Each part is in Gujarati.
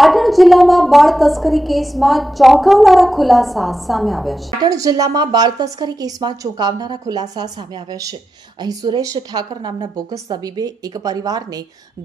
પાટણ જિલ્લામાં બાળ તસ્કરી કેસમાં ચોંકાવનારા ખુલાસા સામે આવ્યા છે। પાટણ જિલ્લામાં બાળ તસ્કરી કેસમાં ચોંકાવનારા ખુલાસા સામે આવ્યા છે। અહીં સુરેશ ઠાકર નામના બોગસ તબીબે એક પરિવારને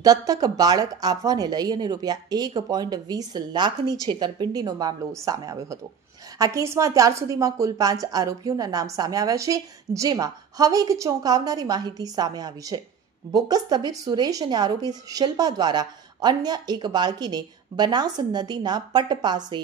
દત્તક બાળક આપવાને લઈ અને ₹1.20 લાખની છેતરપિંડીનો મામલો સામે આવ્યો હતો। આ કેસમાં અત્યાર સુધીમાં કુલ 5 આરોપીઓના નામ સામે આવ્યા છે, જેમાં હવે એક ચોંકાવનારી માહિતી સામે આવી છે। બોગસ તબીબ સુરેશ અને આરોપી શિલ્પા દ્વારા અન્ય એક બાળકીને બનાસ નદીના પટ પાસે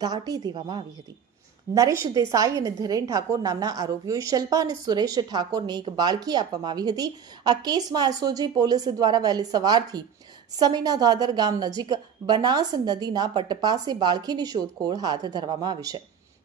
દાટી દેવામાં આવી હતી। નરેશ દેસાઈ અને ધીરેન ઠાકોર નામના આરોપીઓએ શિલ્પા અને સુરેશ ઠાકોરને એક બાળકી આપવામાં આવી હતી। આ કેસમાં એસઓજી પોલીસ દ્વારા વહેલી સવારથી સમીના દાદર ગામ નજીક બનાસ નદીના પટ પાસે બાળકીની શોધખોળ હાથ ધરવામાં આવી છે।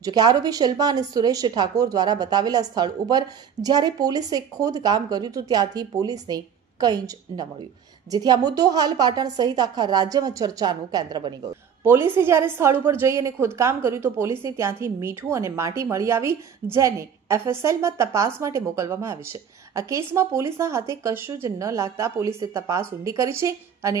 જો કે આરોપી શિલ્પા અને સુરેશ ઠાકોર દ્વારા બતાવેલા સ્થળ ઉપર જ્યારે પોલીસે ખોદકામ કર્યું તો ત્યાંથી પોલીસને કંઈ જ ન મળ્યું, જેથી આ મુદ્દો હાલ પાટણ સહિત આખા રાજ્યમાં ચર્ચાનું કેન્દ્ર બની ગયો। પોલીસે જ્યારે સ્થળ ઉપર જઈ અને ખોદકામ કર્યું તો પોલીસને ત્યાંથી મીઠું અને માટી મળી આવી, જેને એફએસએલમાં તપાસ માટે મોકલવામાં આવી છે। આ કેસમાં પોલીસના હાથે કશું જ ન લાગતા પોલીસે તપાસ ઊંડી કરી છે અને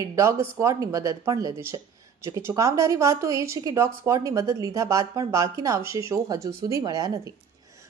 ડોગ સ્ક્વોડની મદદ પણ લીધી છે। જો કે ચોંકાવનારી વાત તો એ છે કે ડોગ સ્ક્વોડની મદદ લીધા બાદ પણ બાળકીના અવશેષો હજુ સુધી મળ્યા નથી।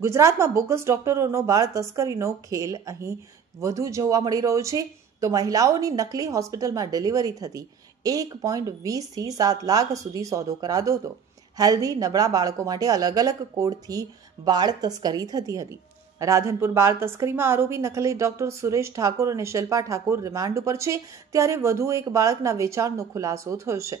ગુજરાતમાં બોગસ ડોક્ટરોનો બાળ તસ્કરીનો ખેલ અહીં વધુ જોવા મળી રહ્યો છે, તો મહિલાઓની નકલી હોસ્પિટલમાં ડિલિવરી થતી 1.20 થી 7 લાખ સુધી સોદો કરાતો હતો। હેલ્ધી નબળા બાળકો માટે અલગ અલગ કોડથી બાળ તસ્કરી થતી હતી। રાધનપુર બાળ તસ્કરીમાં આરોપી નકલી ડોક્ટર સુરેશ ઠાકોર અને શિલ્પા ઠાકોર રિમાન્ડ ઉપર છે, ત્યારે વધુ એક બાળકના વેચાણનો ખુલાસો થયો છે।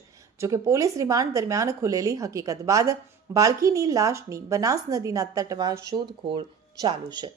જોકે પોલીસ રિમાન્ડ દરમિયાન ખુલેલી હકીકત બાદ બાળકીની લાશની બનાસ નદીના તટમાં શોધખોળ ચાલુ છે।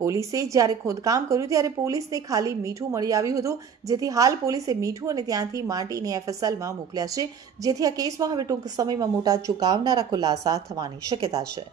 પોલીસે જ્યારે ખોદકામ કર્યું ત્યારે પોલીસને ખાલી મીઠું મળી આવ્યું હતું, જેથી હાલ પોલીસે મીઠું અને ત્યાંથી માટીને એફએસએલમાં મોકલ્યા છે, જેથી આ કેસમાં હવે ટૂંક સમયમાં મોટા ચોંકાવનારા ખુલાસા થવાની શક્યતા છે।